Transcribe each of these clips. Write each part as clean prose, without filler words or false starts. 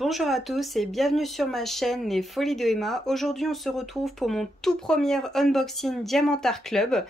Bonjour à tous et bienvenue sur ma chaîne Les Folies de Emma. Aujourd'hui on se retrouve pour mon tout premier unboxing Diamantart Club.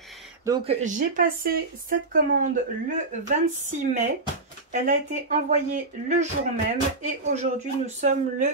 Donc j'ai passé cette commande le 26 mai. Elle a été envoyée le jour même et aujourd'hui nous sommes le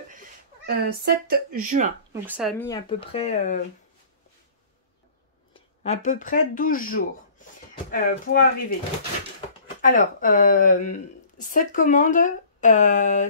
7 juin. Donc ça a mis à peu près 12 jours pour arriver. Alors cette commande...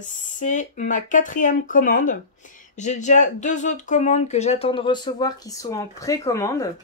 c'est ma 4e commande. J'ai déjà 2 autres commandes que j'attends de recevoir qui sont en précommande.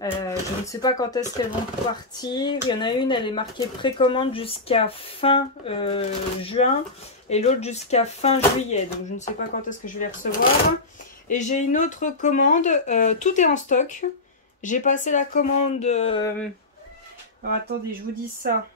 Je ne sais pas quand est-ce qu'elles vont partir. Il y en a une, elle est marquée précommande jusqu'à fin juin et l'autre jusqu'à fin juillet. Donc je ne sais pas quand est-ce que je vais les recevoir. Et j'ai une autre commande. Tout est en stock. J'ai passé la commande... Alors attendez, je vous dis ça.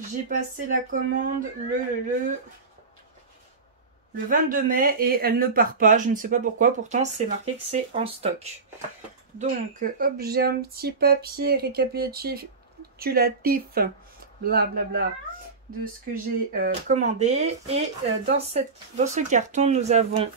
J'ai passé la commande le 22 mai et elle ne part pas. Je ne sais pas pourquoi. Pourtant, c'est marqué que c'est en stock. Donc, hop, j'ai un petit papier récapitulatif, blablabla, de ce que j'ai commandé. Et dans ce carton, nous avons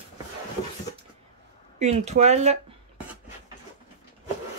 une toile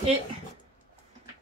et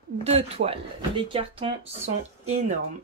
2 toiles. Les cartons sont énormes.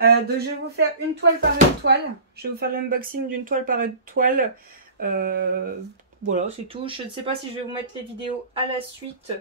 Donc je vais vous faire une toile par une toile. Je vais vous faire l'unboxing d'une toile par une toile. Voilà, c'est tout. Je ne sais pas si je vais vous mettre les vidéos à la suite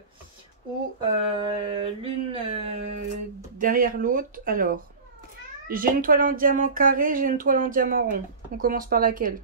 ou l'une derrière l'autre. Alors, j'ai une toile en diamant carré, j'ai une toile en diamant rond. On commence par laquelle?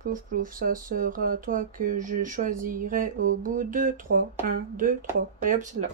Plouf plouf, ça sera toi que je choisirai au bout de 3. 1, 2, 3. Allez hop, celle-là.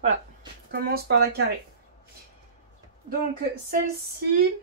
Voilà, on commence par la carrée. Donc celle-ci,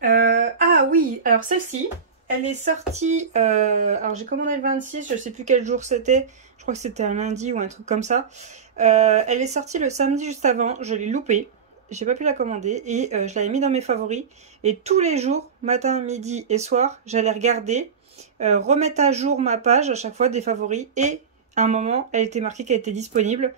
ah oui, alors celle-ci, elle est sortie, alors j'ai commandé le 26, je sais plus quel jour c'était, je crois que c'était un lundi ou un truc comme ça. Elle est sortie le samedi juste avant, je l'ai loupée, j'ai pas pu la commander et je l'avais mis dans mes favoris. Et tous les jours, matin, midi et soir, j'allais regarder, remettre à jour ma page à chaque fois des favoris et... à un moment, elle était marquée qu'elle était disponible.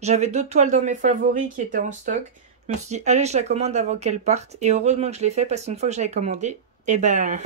J'avais d'autres toiles dans mes favoris qui étaient en stock. Je me suis dit, allez, je la commande avant qu'elle parte. Et heureusement que je l'ai fait parce qu'une fois que j'avais commandé, eh ben,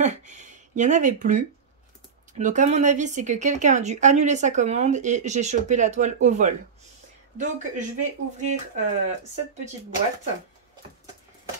il n'y en avait plus. Donc à mon avis, c'est que quelqu'un a dû annuler sa commande et j'ai chopé la toile au vol. Donc je vais ouvrir cette petite boîte.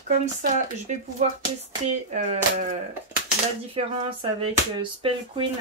Comme ça, je vais pouvoir tester la différence avec Spell Queen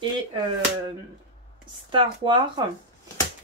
et... Star Wars,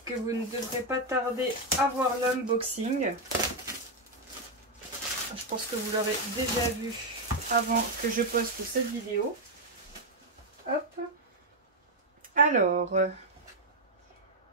que vous ne devrez pas tarder à voir l'unboxing. Je pense que vous l'aurez déjà vu avant que je poste cette vidéo. Hop. Alors,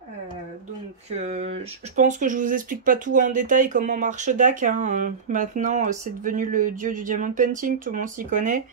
je pense que je vous explique pas tout en détail comment marche DAC. Hein. Maintenant, c'est devenu le dieu du diamond painting, tout le monde s'y connaît.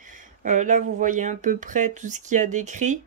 Là, vous voyez à peu près tout ce qu'il y a décrit.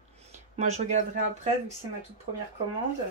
Moi, je regarderai après, vu que c'est ma toute première commande.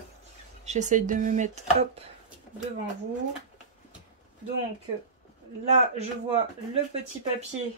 J'essaye de me mettre, hop, devant vous. Donc, là, je vois le petit papier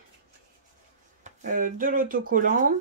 de l'autocollant.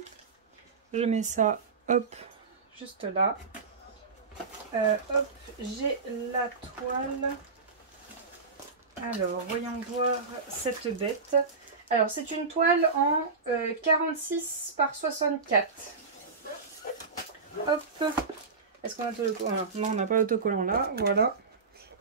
Je mets ça, hop, juste là. Hop, j'ai la toile. Alors, voyons voir cette bête. Alors, c'est une toile en 46 par 64. Hop, est-ce qu'on a l'autocollant? Non, on n'a pas l'autocollant là, voilà.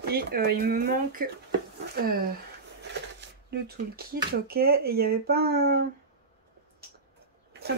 Et il me manque le toolkit, ok. Et il n'y avait pas un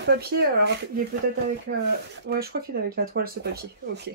papier, alors il est peut-être avec... ouais, je crois qu'il est avec la toile ce papier, ok.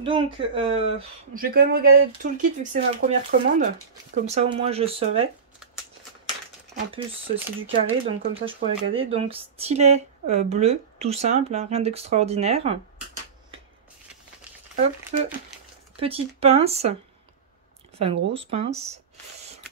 Donc, je vais quand même regarder le toolkit vu que c'est ma première commande. Comme ça au moins je saurai. En plus, c'est du carré, donc comme ça, je pourrais regarder. Donc, stylet bleu, tout simple, hein, rien d'extraordinaire. Hop, petite pince. Enfin, grosse pince.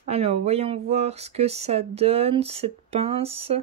Alors, voyons voir ce que ça donne, cette pince.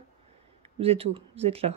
Vous êtes où? Vous êtes là.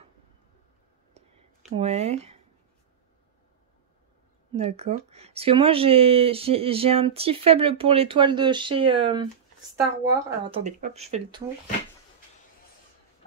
Ouais. D'accord. Parce que moi, j'ai un petit faible pour les toiles de chez... Star Wars. Alors attendez, hop, je fais le tour.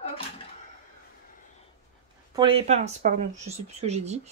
Hop. Pour les pinces, pardon, je sais plus ce que j'ai dit.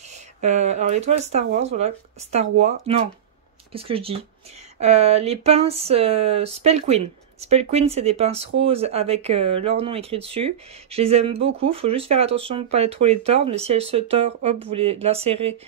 Alors les toiles Star Wars, voilà. Star Wars, non, qu'est-ce que je dis? Les pinces Spell Queen. Spell Queen, c'est des pinces roses avec leur nom écrit dessus. Je les aime beaucoup, faut juste faire attention de ne pas trop les tordre, mais si elles se tordent, hop, vous les lacérez,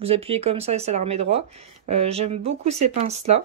vous appuyez comme ça et ça la remet droit. J'aime beaucoup ces pinces-là.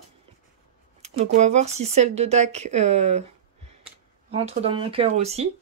Donc on va voir si celle de DAC rentre dans mon cœur aussi.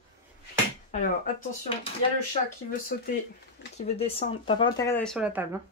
Alors attention, il y a le chat qui veut sauter, qui veut descendre. T'as pas intérêt d'aller sur la table, hein.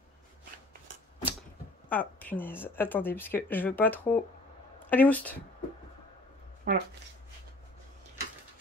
Ah, punaise. Attendez, parce que je veux pas trop... Allez, oust. Voilà.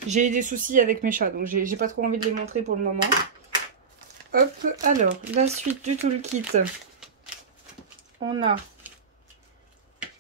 J'ai eu des soucis avec mes chats, donc j'ai pas trop envie de les montrer pour le moment. Hop, alors, la suite du toolkit. On a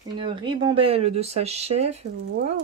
une ribambelle de sachets. Fais voir.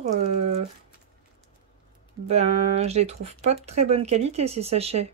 Ben, je les trouve pas de très bonne qualité, ces sachets.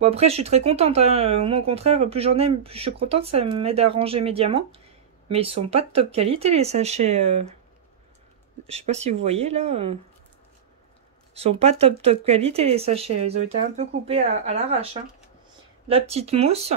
Bon, après, je suis très contente, hein. Moi, au contraire, plus j'en aime, plus je suis contente. Ça m'aide à ranger mes diamants. Mais ils sont pas de top qualité, les sachets. Je sais pas si vous voyez, là. Ils sont pas top qualité, les sachets. Ils ont été un peu coupés à l'arrache, hein. La petite mousse.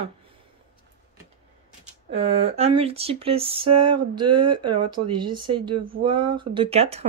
Un multiplesseur de... Alors, attendez, j'essaye de voir. De 4.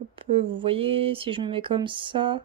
Hop, vous voyez, si je me mets comme ça...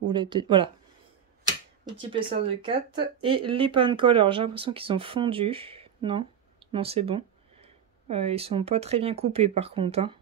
Vous l'avez peut-être... Voilà. Multiplesseur de 4. Et les pains de colle. Alors, j'ai l'impression qu'ils sont fondus. Non, non, c'est bon. Ils sont pas très bien coupés, par contre, hein.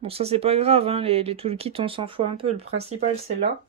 Bon, ça, c'est pas grave, hein. Les toolkits, on s'en fout un peu. Le principal, c'est là.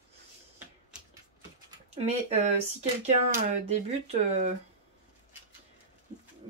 Mais si quelqu'un débute...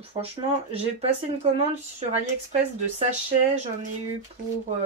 Franchement, j'ai passé une commande sur AliExpress de sachets. J'en ai eu pour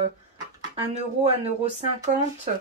1 euro, 1,50 €.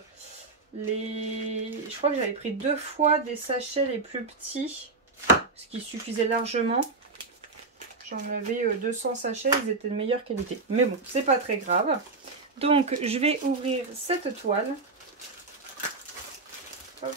Je crois que j'avais pris 2 fois des sachets les plus petits, ce qui suffisait largement. J'en avais 200 sachets, ils étaient de meilleure qualité. Mais bon, c'est pas très grave. Donc, je vais ouvrir cette toile. Hop.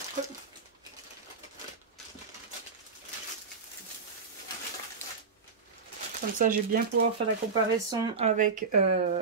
Comme ça, je vais bien pouvoir faire la comparaison avec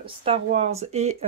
Star Wars et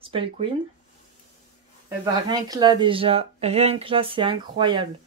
Spell Queen. Et bah, rien que là, déjà, rien que là, c'est incroyable.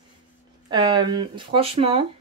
Franchement,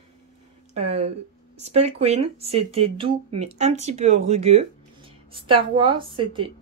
Spell Queen, c'était doux, mais un petit peu rugueux. Star Wars, c'était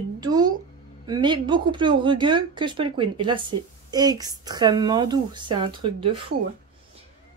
doux, mais beaucoup plus rugueux que Spell Queen. Et là, c'est extrêmement doux. C'est un truc de fou, hein.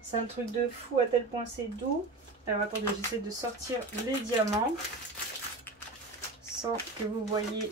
C'est un truc de fou à tel point c'est doux. Alors attendez, j'essaie de sortir les diamants sans que vous voyez.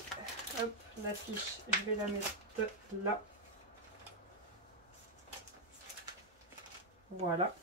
Hop, la fiche, je vais la mettre là. Voilà.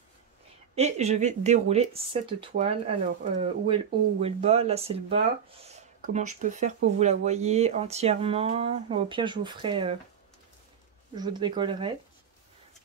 Et je vais dérouler cette toile. Alors, où est le haut, où est le bas? Là, c'est le bas. Comment je peux faire pour que vous la voyez entièrement? Au pire, je vous ferai... je vous décollerai.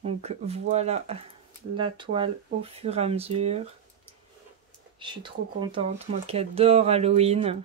Donc, voilà la toile au fur et à mesure. Je suis trop contente. Moi qui adore Halloween,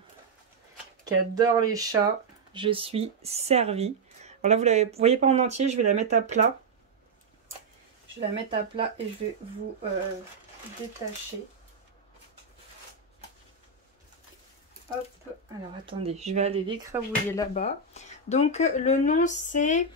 qui adore les chats, je suis servie. Alors là, vous ne la voyez pas en entier, je vais la mettre à plat. Je vais la mettre à plat et je vais vous détacher. Hop, alors attendez, je vais aller l'écrabouiller là-bas. Donc le nom c'est,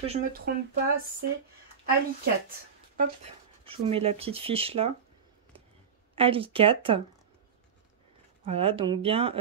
que je me trompe pas, c'est Alicat. Hop, je vous mets la petite fiche là. Alicat. Voilà, donc bien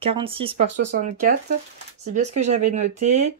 46 par 64. C'est bien ce que j'avais noté.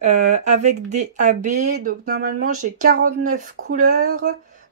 Avec des AB. Donc normalement j'ai 49 couleurs,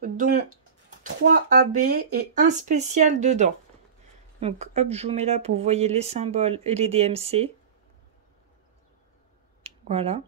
dont 3 AB et un spécial dedans. Donc hop, je vous mets là pour vous voyez les symboles et les DMC. Voilà.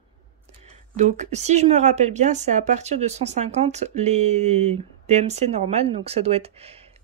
Donc si je me rappelle bien, c'est à partir de 150 les DMC normales. Donc ça doit être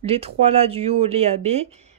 les 3 là du haut, les AB.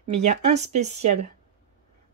Mais il y a un spécial.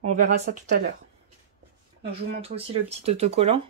On verra ça tout à l'heure. Donc je vous montre aussi le petit autocollant.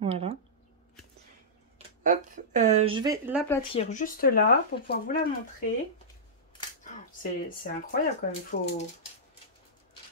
Voilà. Hop, je vais l'aplatir juste là pour pouvoir vous la montrer. C'est incroyable quand même.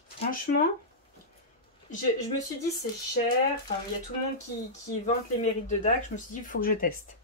Franchement, je me suis dit c'est cher. Enfin, il y a tout le monde qui vante les mérites de DAC. Je me suis dit il faut que je teste.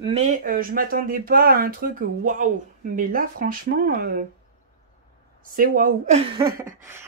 Mais je m'attendais pas à un truc waouh. Mais là, franchement, c'est waouh.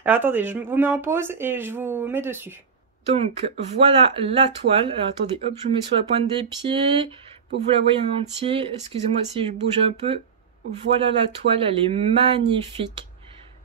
Alors attendez, je vous mets en pause et je vous mets dessus. Donc voilà la toile. Alors attendez, hop, je vous mets sur la pointe des pieds pour que vous la voyez en entier. Excusez-moi si je bouge un peu. voilà la toile, elle est magnifique.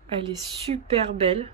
Elle est super belle.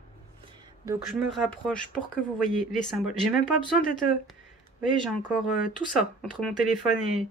Donc je me rapproche pour que vous voyez les symboles. J'ai même pas besoin d'être... Vous voyez, j'ai encore tout ça entre mon téléphone et...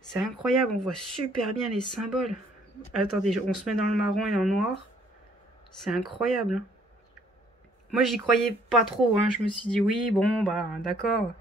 C'est incroyable, on voit super bien les symboles. Attendez, on se met dans le marron et dans le noir. C'est incroyable. Moi, j'y croyais pas trop. Hein. Je me suis dit, oui, bon, bah, d'accord.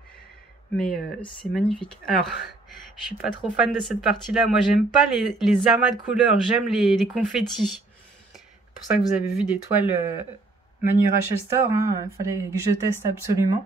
Mais c'est magnifique. Alors, je suis pas trop fan de cette partie-là. Moi, j'aime pas les amas de couleurs. J'aime les confettis. C'est pour ça que vous avez vu des toiles Manu Rachel Store. Hein. Il fallait que je teste absolument.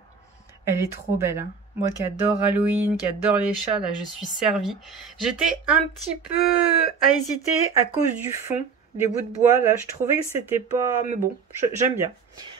Elle est trop belle. Hein. Moi qui adore Halloween, qui adore les chats, là, je suis servie. J'étais un petit peu à hésiter à cause du fond. Les bouts de bois, là, je trouvais que c'était pas... Mais bon, j'aime bien.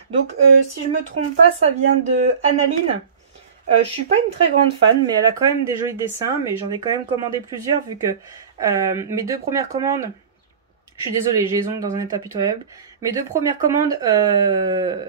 Donc, si je me trompe pas, ça vient de Annaline. Je suis pas une très grande fan, mais elle a quand même des jolis dessins. Mais j'en ai quand même commandé plusieurs, vu que mes 2 premières commandes... Je suis désolée, j'ai les ongles dans un état pitoyable. Mes 2 premières commandes,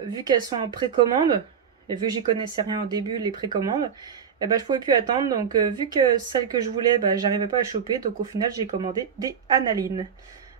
vu qu'elles sont en précommande, et vu que j'y connaissais rien au début, les précommandes, eh ben, je pouvais plus attendre. Donc, vu que celle que je voulais, ben, j'arrivais pas à choper. Donc, au final, j'ai commandé des Annaline.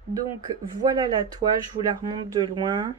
Donc voilà la toile, je vous la remonte de loin.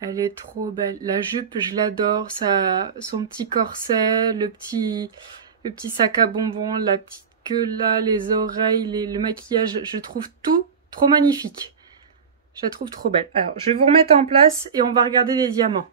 Elle est trop belle. La jupe, je l'adore. Son petit corset, le petit sac à bonbons, la petite queue là, les oreilles, le maquillage. Je trouve tout trop magnifique. Je la trouve trop belle. Alors, je vais vous remettre en place et on va regarder les diamants.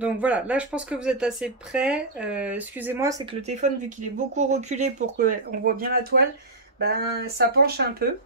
Donc voilà, là je pense que vous êtes assez prêts. Excusez-moi, c'est que le téléphone, vu qu'il est beaucoup reculé pour qu'on voit bien la toile, ben ça penche un peu.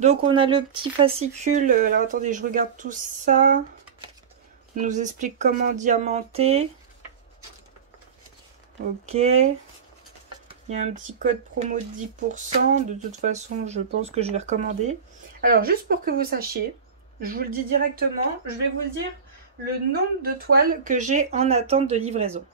Donc on a le petit fascicule. Alors attendez, je regarde tout ça. On nous explique comment diamanter. Ok. Il y a un petit code promo de 10%. De toute façon, je pense que je vais recommander. Alors juste pour que vous sachiez, je vous le dis directement, je vais vous le dire le nombre de toiles que j'ai en attente de livraison.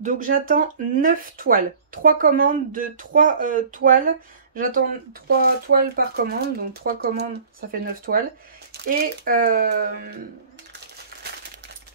Donc j'attends 9 toiles. 3 commandes de 3 toiles. J'attends 3 toiles par commande. Donc 3 commandes, ça fait 9 toiles. Et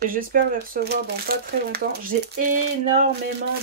j'espère les recevoir dans pas très longtemps. J'ai énormément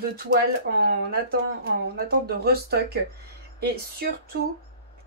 de toiles en attente de restock. Et surtout,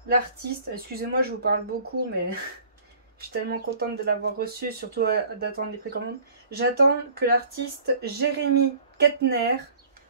l'artiste, excusez-moi, je vous parle beaucoup, mais... Je suis tellement contente de l'avoir reçu, surtout d'attendre les précommandes. J'attends que l'artiste Jérémy Kettner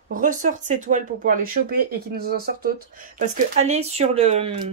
ressorte ses toiles pour pouvoir les choper et qu'il nous en sorte d'autres. Parce que allez sur le...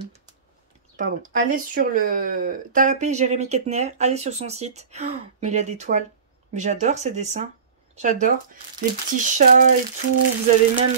Pardon. Allez sur le... Tapez Jérémy Kettner, allez sur son site. Oh, mais il a des toiles. Mais j'adore ces dessins. J'adore. Les petits chats et tout. Vous avez même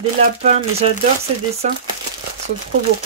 des lapins. Mais j'adore ces dessins. Ils sont trop beaux.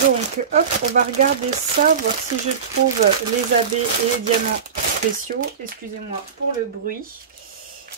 Donc, hop, on va regarder ça, voir si je trouve les AB et les diamants spéciaux. Excusez-moi pour le bruit.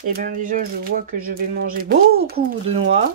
Et bien déjà, je vois que je vais manger beaucoup de noir.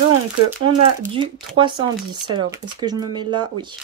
Donc, on a du 310. Alors, est-ce que je me mets là? Oui.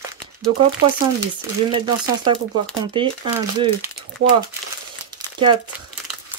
Donc, en 310, je vais mettre dans ce sens-là pour pouvoir compter. 1, 2, 3, 4,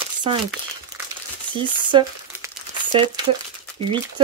5, 6, 7, 8.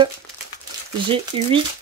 J'ai 8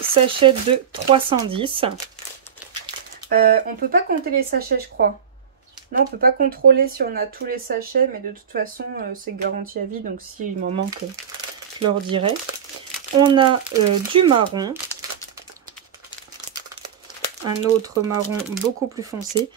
sachets de 310. On peut pas compter les sachets, je crois. Non, on peut pas contrôler si on a tous les sachets, mais de toute façon, c'est garanti à vie. Donc, s'il m'en manque, je leur dirai. On a du marron. Un autre marron beaucoup plus foncé.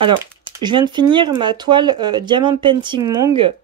Alors, je viens de finir ma toile Diamond Painting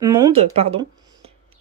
Monde, pardon.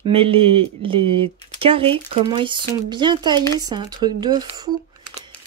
Mais les carrés, comment ils sont bien taillés, c'est un truc de fou.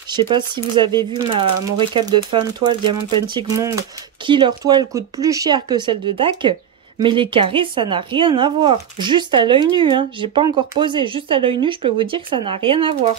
Je sais pas si vous avez vu mon récap de fan toile Diamond Painting Monde, qui leur toile coûte plus cher que celle de DAC. Mais les carrés, ça n'a rien à voir. Juste à l'œil nu, hein. J'ai pas encore posé. Juste à l'œil nu, je peux vous dire que ça n'a rien à voir.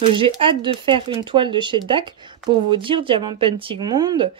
Donc j'ai hâte de faire une toile de chez DAC pour vous dire Diamond Painting Monde.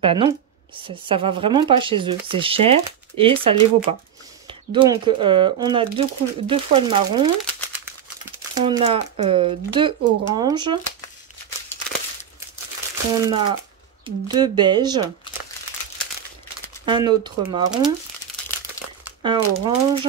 Bah non, ça va vraiment pas chez eux. C'est cher et ça les vaut pas. Donc, on a deux fois le marron, on a 2 oranges, on a 2 beiges, un autre marron, un orange,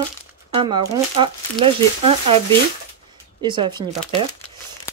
un marron. Ah, là j'ai un AB, et ça a fini par terre.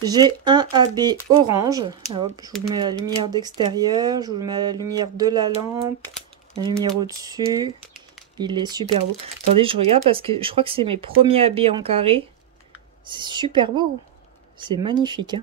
J'ai un AB orange. Alors, hop, je vous mets la lumière d'extérieur, je vous mets la lumière de la lampe, la lumière au-dessus. Il est super beau. Attendez, je regarde parce que je crois que c'est mes premiers AB en carré. C'est super beau. C'est magnifique. Hein.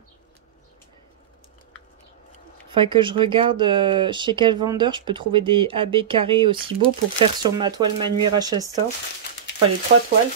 Enfin, que je regarde chez quel vendeur je peux trouver des AB carrés aussi beaux pour faire sur ma toile Manu Rochester. Enfin, les 3 toiles.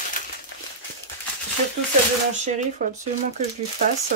Surtout celle de mon chéri, il faut absolument que je lui fasse.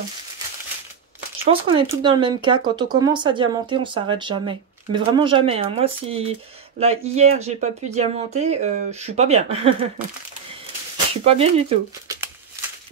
Je pense qu'on est toutes dans le même cas. Quand on commence à diamanter, on s'arrête jamais. Mais vraiment jamais. Hein. Moi, si là, hier, j'ai pas pu diamanter, je suis pas bien. Je suis pas bien du tout.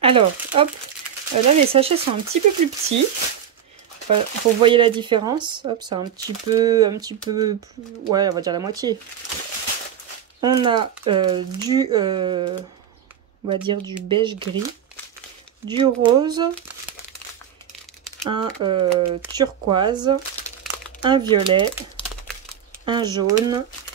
Alors, hop. Là, les sachets sont un petit peu plus petits. Vous voyez la différence. Hop, c'est un petit peu plus... Ouais, on va dire la moitié. On a on va dire du beige gris, du rose, un turquoise, un violet, un jaune,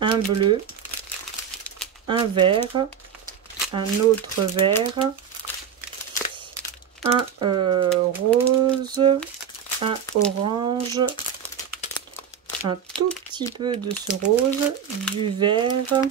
un bleu, un vert, un autre vert, un rose, un orange, un tout petit peu de ce rose, du vert,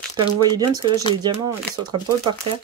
j'espère que vous voyez bien parce que là j'ai les diamants, ils sont en train de tomber par terre,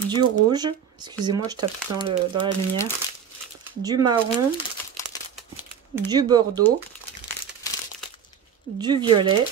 du rouge, excusez-moi je tape dans la lumière, du marron, du bordeaux, du violet,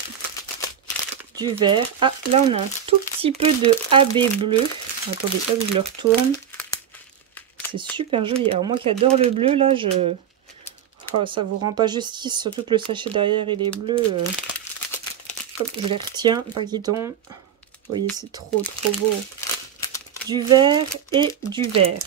du vert, ah là on a un tout petit peu de AB bleu, attendez hop je le retourne, c'est super joli, alors moi qui adore le bleu là oh, ça vous rend pas justice, surtout que le sachet derrière il est bleu. Hop, je les retiens, pas qu'ils tombent. Vous voyez, c'est trop beau. Du vert et du vert.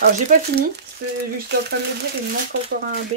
Alors, j'ai pas fini. Vu que je suis en train de me dire, il me manque encore un B.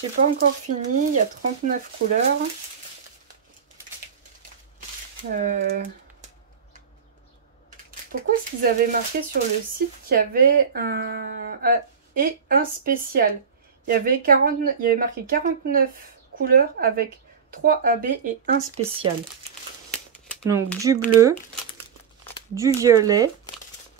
J'ai pas encore fini. Il y a 39 couleurs. Pourquoi est-ce qu'ils avaient marqué sur le site qu'il y avait un spécial? Il y avait marqué 49 couleurs avec 3 AB et un spécial. Donc du bleu, du violet,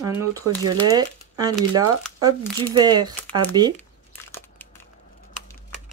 un autre violet, un lilas, hop, du vert AB.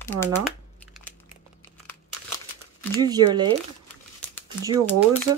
Voilà. Du violet, du rose,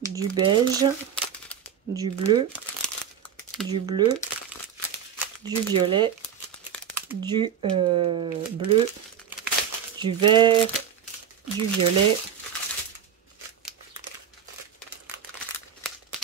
du beige, du bleu, du violet, du bleu, du vert, du violet,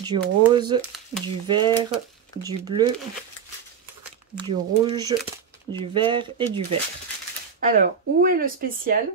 du rose, du vert, du bleu, du rouge, du vert et du vert. Alors, où est le spécial?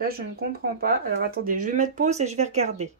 Là, je ne comprends pas. Alors, attendez, je vais mettre pause et je vais regarder.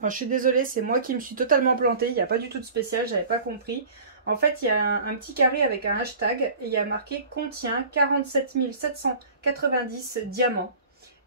Alors, je suis désolée, c'est moi qui me suis totalement plantée. Il n'y a pas du tout de spécial, j'avais pas compris. En fait, il y a un petit carré avec un hashtag et il y a marqué « Contient 47 790 diamants ».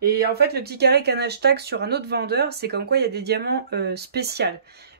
Et en fait, le petit carré avec un hashtag sur un autre vendeur, c'est comme quoi il y a des diamants spéciaux.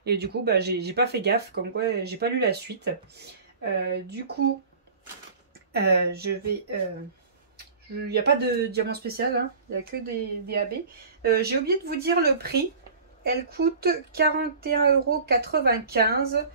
Et du coup, bah, j'ai pas fait gaffe, comme quoi j'ai pas lu la suite. Du coup, je vais... il n'y a pas de diamant spécial, hein. Il n'y a que des AB. J'ai oublié de vous dire le prix. Elle coûte 41,95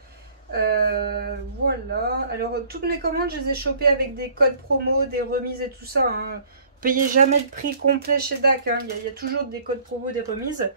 €. Voilà. Alors, toutes mes commandes, je les ai chopées avec des codes promo, des remises et tout ça. Hein. Payez jamais le prix complet chez DAC. Hein. Il y a toujours des codes promo, des remises.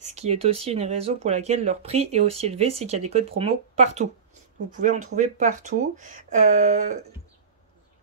Ce qui est aussi une raison pour laquelle leur prix est aussi élevé, c'est qu'il y a des codes promo partout. Vous pouvez en trouver partout. Je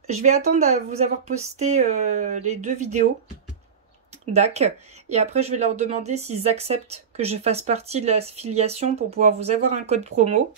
vais attendre à vous avoir posté les 2 vidéos DAC. Et après, je vais leur demander s'ils acceptent que je fasse partie de l'affiliation pour pouvoir vous avoir un code promo.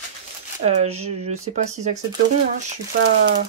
Je ne sais pas s'ils accepteront. Hein. Je suis pas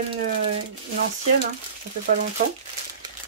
une ancienne. Hein. Ça fait pas longtemps.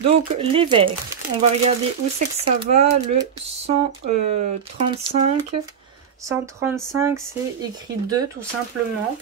Donc, les verts. On va regarder où c'est que ça va. Le 135. 135, c'est écrit 2 tout simplement.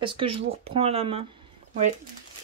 Est-ce que je vous reprends à la main? Ouais,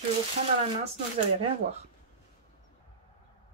je vais vous reprendre à la main, sinon vous n'allez rien voir.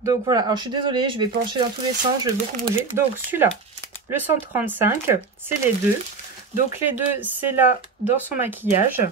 Donc voilà, alors je suis désolée, je vais pencher dans tous les sens, je vais beaucoup bouger. Donc celui-là, le 135, c'est les 2. Donc les 2, c'est là dans son maquillage.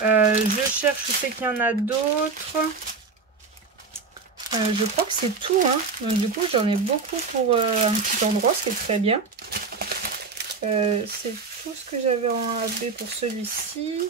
Je cherche où c'est qu'il y en a d'autres. Je crois que c'est tout, hein. Donc du coup, j'en ai beaucoup pour un petit endroit, ce qui est très bien. C'est tout ce que j'avais en AB pour celui-ci.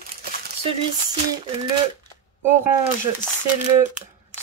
Celui-ci, le orange, c'est le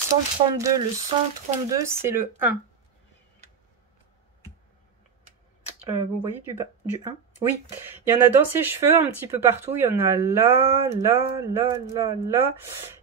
132. Le 132, c'est le 1. Vous voyez du 1? Oui, il y en a dans ses cheveux un petit peu partout. Il y en a là, là, là, là, là.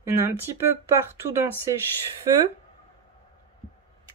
Il y en a un petit peu partout dans ses cheveux.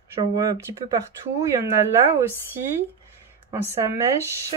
J'en vois un petit peu partout. Il y en a là aussi, dans sa mèche.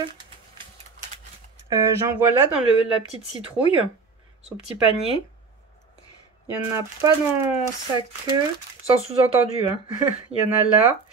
J'en vois là dans la petite citrouille, son petit panier. Il n'y en a pas dans sa queue, sans sous-entendu, hein. Il y en a là.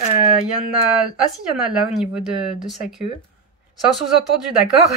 Il y en a... Ah si, il y en a là au niveau de sa queue. Sans sous-entendu, d'accord.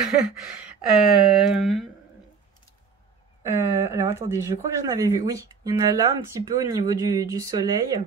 Alors attendez, je crois que j'en avais vu. Oui, il y en a là un petit peu au niveau du soleil.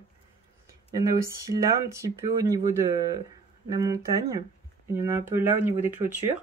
Il y en a aussi là un petit peu au niveau de la montagne. Il y en a un peu là au niveau des clôtures.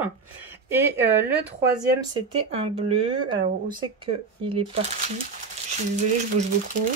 Et le troisième, c'était un bleu. Alors, où c'est qu'il est parti? Je suis désolée, je bouge beaucoup.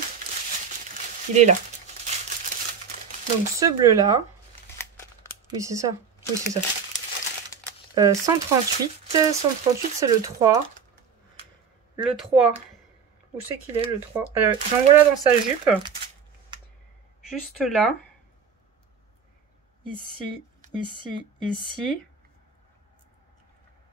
Il est là. Donc, ce bleu-là. Oui, c'est ça. Oui, c'est ça. 138. 138, c'est le 3. Le 3. Où c'est qu'il est, le 3? Alors, j'en vois là dans sa jupe. Juste là. Ici, ici, ici.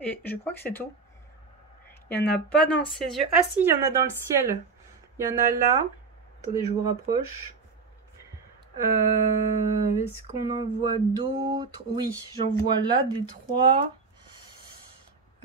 Et je crois que c'est tout. Il n'y en a pas dans ses yeux. Ah si, il y en a dans le ciel. Il y en a là. Attendez, je vous rapproche. Est-ce qu'on en voit d'autres? Oui, j'en vois là des 3.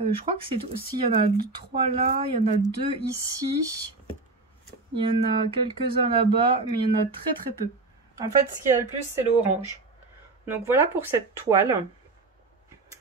Je crois que c'est tout. Si, il y en a 3 là. Il y en a 2 ici. Il y en a quelques-uns là-bas. Mais il y en a très très peu. En fait, ce qu'il y a le plus, c'est le orange. Donc voilà pour cette toile.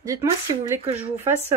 Dites-moi si vous voulez que je vous fasse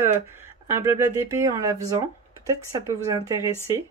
un blabla d'épée en la faisant. Peut-être que ça peut vous intéresser.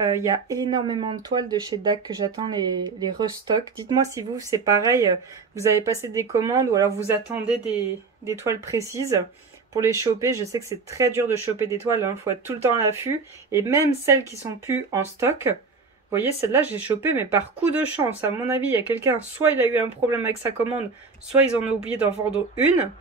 Il y a énormément de toiles de chez DAC que j'attends les restocks. Dites-moi si vous, c'est pareil. Vous avez passé des commandes ou alors vous attendez des toiles précises pour les choper. Je sais que c'est très dur de choper des toiles. Il faut être tout le temps à l'affût. Et même celles qui sont plus en stock. Vous voyez, celle-là, j'ai chopé, mais par coup de chance. À mon avis, il y a quelqu'un, soit il a eu un problème avec sa commande, soit ils en ont oublié d'en vendre une.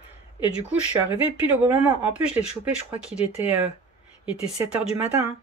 Et du coup, je suis arrivée pile au bon moment. En plus, je l'ai chopé, je crois qu'il était, 7 h du matin. Hein.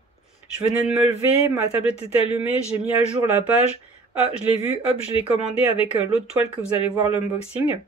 Je venais de me lever, ma tablette était allumée, j'ai mis à jour la page. Ah, je l'ai vu, hop, je l'ai commandé avec l'autre toile que vous allez voir l'unboxing.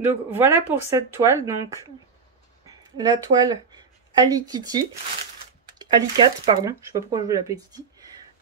Donc, voilà pour cette toile. Donc, la toile Alicat, pardon. Je sais pas pourquoi je veux l'appeler Kitty.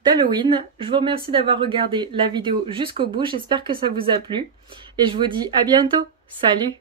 D'Halloween. Je vous remercie d'avoir regardé la vidéo jusqu'au bout. J'espère que ça vous a plu. Et je vous dis à bientôt. Salut!